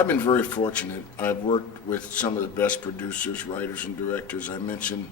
I've been very fortunate. I've worked with some of the best producers, writers, and directors. I mentioned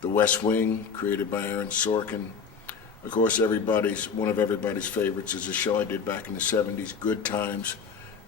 The West Wing, created by Aaron Sorkin. Of course, one of everybody's favorites is a show I did back in the 70s, Good Times,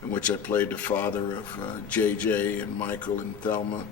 in which I played the father of JJ and Michael and Thelma,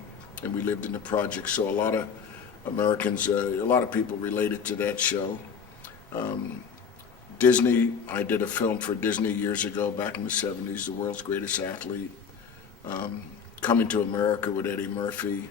and we lived in the projects. So a lot of Americans, a lot of people related to that show. Disney, I did a film for Disney years ago, back in the 70s, The World's Greatest Athlete. Coming to America with Eddie Murphy.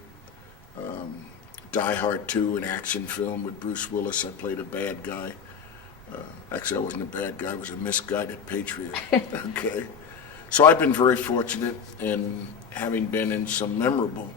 Die Hard 2, an action film with Bruce Willis. I played a bad guy. Actually, I wasn't a bad guy, I was a misguided patriot. Okay. So I've been very fortunate in having been in some memorable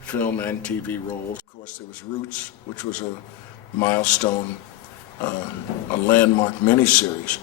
film and TV roles. Of course, there was Roots, which was a milestone, a landmark miniseries.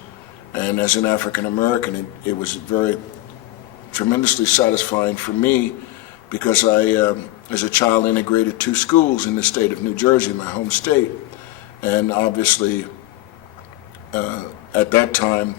And as an African American, it was very tremendously satisfying for me because I, as a child, integrated 2 schools in the state of New Jersey, my home state. And obviously, at that time,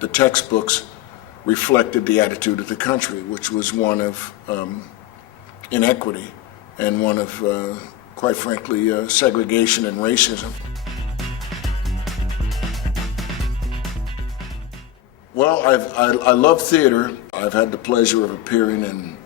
the textbooks reflected the attitude of the country, which was one of inequity and one of, quite frankly, segregation and racism. Well, I love theater. I've had the pleasure of appearing in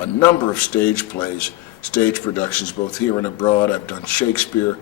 a number of stage plays, stage productions, both here and abroad. I've done Shakespeare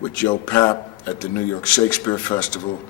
with Joe Papp at the New York Shakespeare Festival.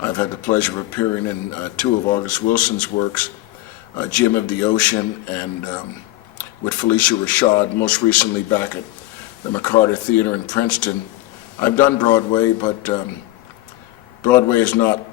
I've had the pleasure of appearing in 2 of August Wilson's works, Jim of the Ocean and with Felicia Rashad, most recently back at the McCarter Theater in Princeton. I've done Broadway, but Broadway is not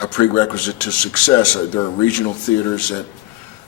a prerequisite to success. There are regional theaters that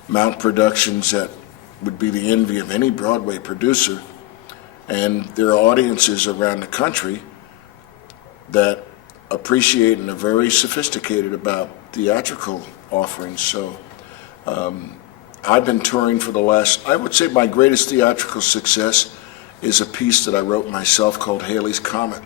mount productions that would be the envy of any Broadway producer, and there are audiences around the country that appreciate and are very sophisticated about theatrical offerings. So I've been touring for the last, I would say my greatest theatrical success is a piece that I wrote myself called Haley's Comet.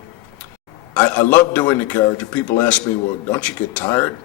I love doing the character. People ask me, well, don't you get tired?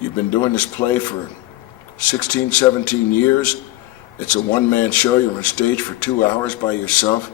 You've been doing this play for 16, 17 years. It's a one-man show. You're on stage for 2 hours by yourself.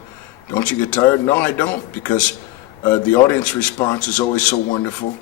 Don't you get tired? No, I don't, because the audience response is always so wonderful.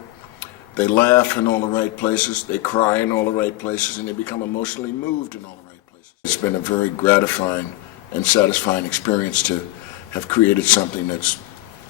They laugh in all the right places, they cry in all the right places, and they become emotionally moved in all the right places. It's been a very gratifying and satisfying experience to have created something that's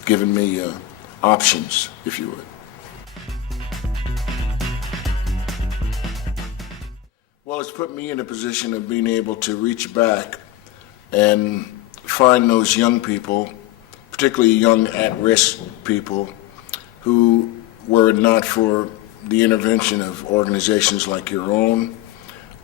given me options, if you would. Well, it's put me in a position of being able to reach back and find those young people, particularly young at-risk people, who, were it not for the intervention of organizations like your own,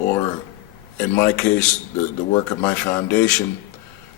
or in my case, the work of my foundation,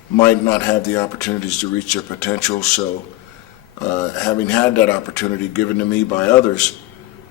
might not have the opportunities to reach their potential. So having had that opportunity given to me by others,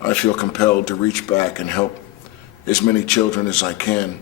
I feel compelled to reach back and help as many children as I can.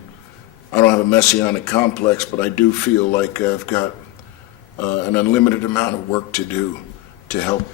I don't have a messianic complex, but I do feel like I've got an unlimited amount of work to do to help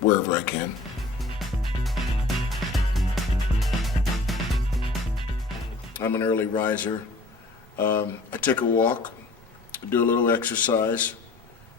wherever I can. I'm an early riser. I take a walk, do a little exercise,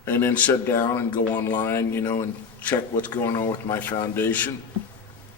and then sit down and go online, and check what's going on with my foundation.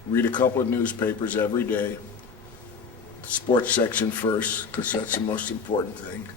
Read a couple of newspapers every day. The sports section first, because that's the most important thing.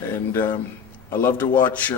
And I love to watch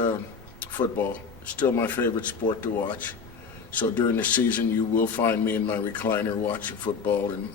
football. It's still my favorite sport to watch. So during the season, you will find me in my recliner watching football, and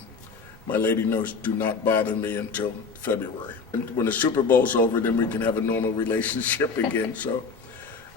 my lady knows, do not bother me until February. And when the Super Bowl's over, then we can have a normal relationship again. So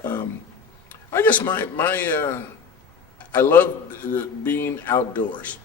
I guess I love being outdoors.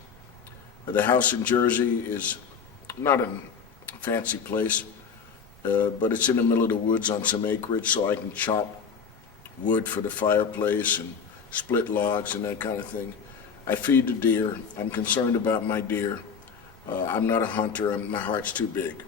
The house in Jersey is not a fancy place, but it's in the middle of the woods on some acreage, so I can chop wood for the fireplace and split logs and that kind of thing. I feed the deer. I'm concerned about my deer. I'm not a hunter. My heart's too big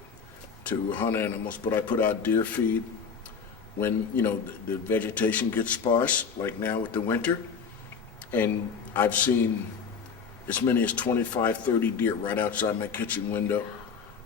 to hunt animals, but I put out deer feed when the vegetation gets sparse, like now with the winter. And I've seen as many as 25, 30 deer right outside my kitchen window.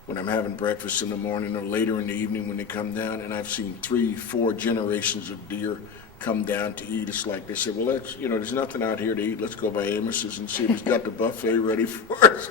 when I'm having breakfast in the morning or later in the evening when they come down, and I've seen 3, 4 generations of deer come down to eat. It's like they say, well, there's nothing out here to eat. Let's go by Amos's and see if he's got the buffet ready for us.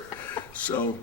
So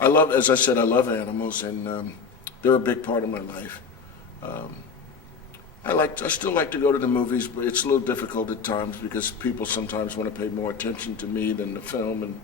as I said, I love animals, and they're a big part of my life. I still like to go to the movies, but it's a little difficult at times because people sometimes want to pay more attention to me than the film, and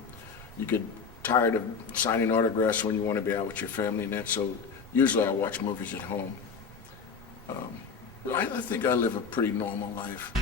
you get tired of signing autographs when you want to be out with your family and that. So usually I watch movies at home. I think I live a pretty normal life.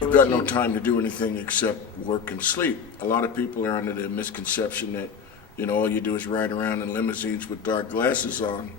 You've got no time to do anything except work and sleep. A lot of people are under the misconception that, all you do is ride around in limousines with dark glasses on,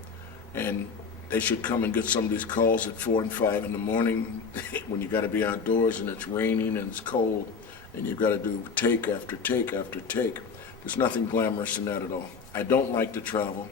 and they should come and get some of these calls at 4 and 5 in the morning when you got to be outdoors and it's raining and it's cold, and you've got to do take after take after take. There's nothing glamorous in that at all. I don't like to travel.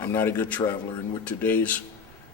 I'm not a good traveler, and with today's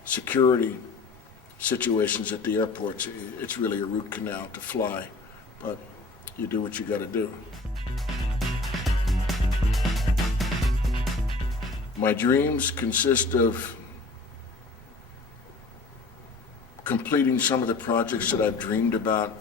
security situations at the airports, it's really a root canal to fly, but you do what you got to do. My dreams consist of completing some of the projects that I've dreamed about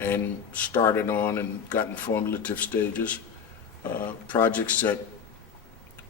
and started on and gotten formulative stages, projects that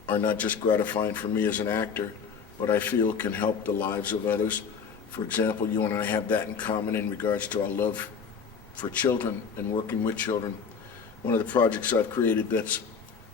are not just gratifying for me as an actor, but I feel can help the lives of others. For example, you and I have that in common in regards to our love for children and working with children. One of the projects I've created that's,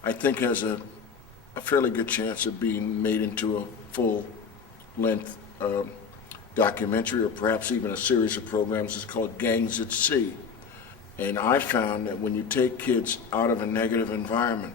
I think, has a fairly good chance of being made into a full-length documentary, or perhaps even a series of programs, is called Gangs at Sea. And I found that when you take kids out of a negative environment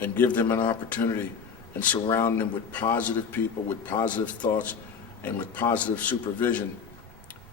and give them an opportunity and surround them with positive people, with positive thoughts, and with positive supervision,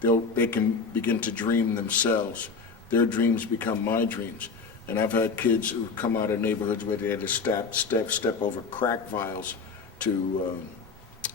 they can begin to dream themselves. Their dreams become my dreams. And I've had kids who come out of neighborhoods where they had to step over crack vials to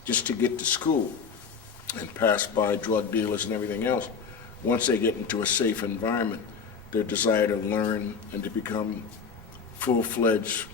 just to get to school and pass by drug dealers and everything else. Once they get into a safe environment, their desire to learn and to become full-fledged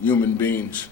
human beings,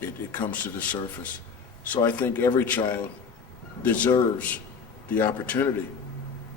it comes to the surface. So I think every child deserves the opportunity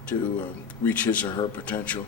to reach his or her potential,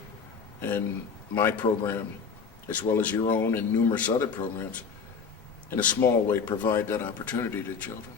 and my program, as well as your own and numerous other programs, in a small way provide that opportunity to children.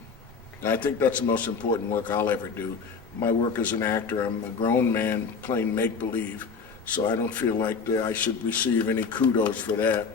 And I think that's the most important work I'll ever do. My work as an actor, I'm a grown man playing make-believe, so I don't feel like I should receive any kudos for that.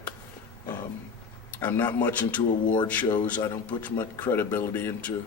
I'm not much into award shows. I don't put much credibility into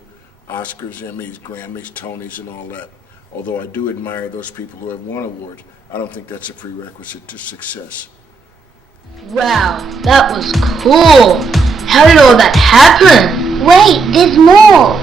Oscars, Emmys, Grammys, Tonys, and all that. Although I do admire those people who have won awards, I don't think that's a prerequisite to success. Wow, that was cool. How did all that happen? Wait, there's more.